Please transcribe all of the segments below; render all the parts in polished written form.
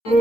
ফাগুন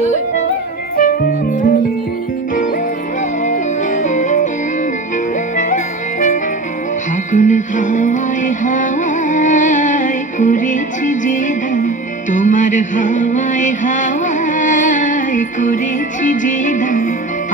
হাওয়ায় হাওয়ায় করেছি যে দান, তোমার হাওয়ায় হাওয়ায় করেছি যে দান।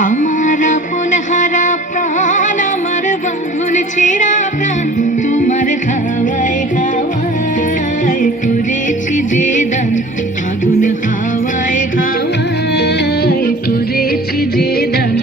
আমার আপন হারা প্রাণ, আমার বাঁধন ছেঁড়া প্রাণ, তোমার হাওয়ায় হাওয়ায় করেছি যে দান। ফাগুন হাওয়ায় হাওয়ায় করেছি যে দান।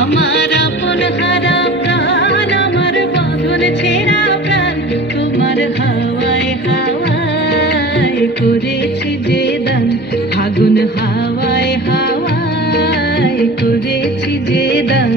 আমার আপন হারা প্রাণ, আমার বাঁধন ছেঁড়া প্রাণ, তোমার হাওয়ায় হাওয়ায় করেছি যে দান। ফাগুন হাওয়ায় হাওয়ায় করেছি যে দান।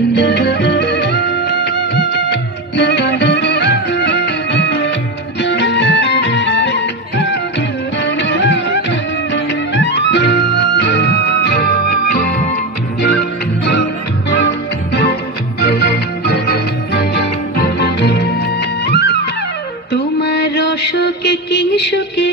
তোমার অশোকে কিংসুকে,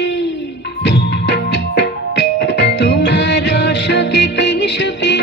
তোমার অশোকে কিংসুকে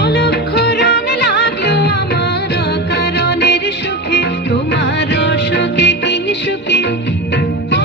অলক্ষ রং লাগলো আমার অকারণের সুখে। তোমার অশোকে কিংসুকে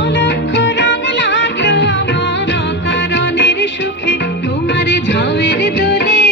অলক্ষ রং লাগলো আমার অকারণের সুখে। তোমার ঝাউয়ের দোলে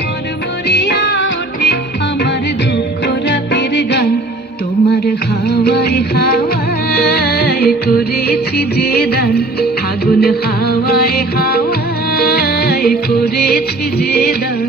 মরমরিয়া ওঠে আমার দুঃখ রাতের গান। তোমার হাওয়ায় হাওয়ায় করেছি যে দান। ফাগুন হাওয়ায় হাওয়ায় করেছি যে দান।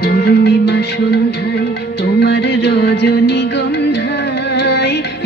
পূর্ণিমা সন্ধ্যায় তোমার রজনীগন্ধায়,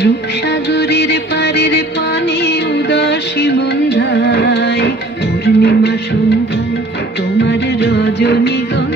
রূপসাগরের পারের পানে উদাসী মন্ধায়। পূর্ণিমা সন্ধ্যায় তোমার রজনীগন্ধায়,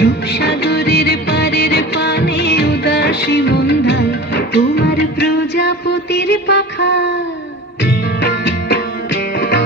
রূপসাগরের পারের পানে উদাসী মন্ধায়। তোমার প্রজাপতির পাখা,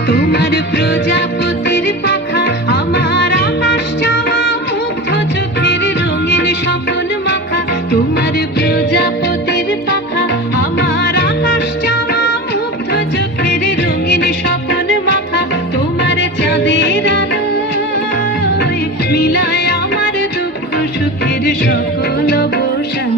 তোমার প্রজাপতির পাখা আমার আকাশ চাওয়া মুগ্ধ চোখের রঙিন স্বপন মাখা। তোমার প্রজাপতির পাখা আমার আকাশ চাওয়া মুগ্ধ চোখের রঙিন স্বপন মাখা। তোমার চাঁদের আলোয় মিলায় আমার দুঃখ সুখের সকল অবসান।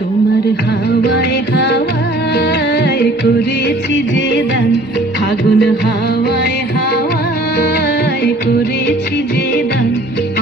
তোমার হাওয়ায় হাওয়ায় করেছি যে দান। ফাগুন হাওয়ায় হাওয়ায় করেছি যে দান।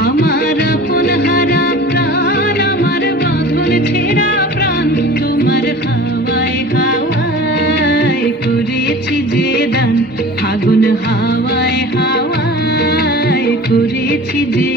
আমার আপন হারা প্রাণ, আমার বাঁধন ছেঁড়া প্রাণ, তোমার হাওয়ায় হাওয়ায় করেছি যে দান। ফাগুন হাওয়ায় হাওয়ায় করেছি যে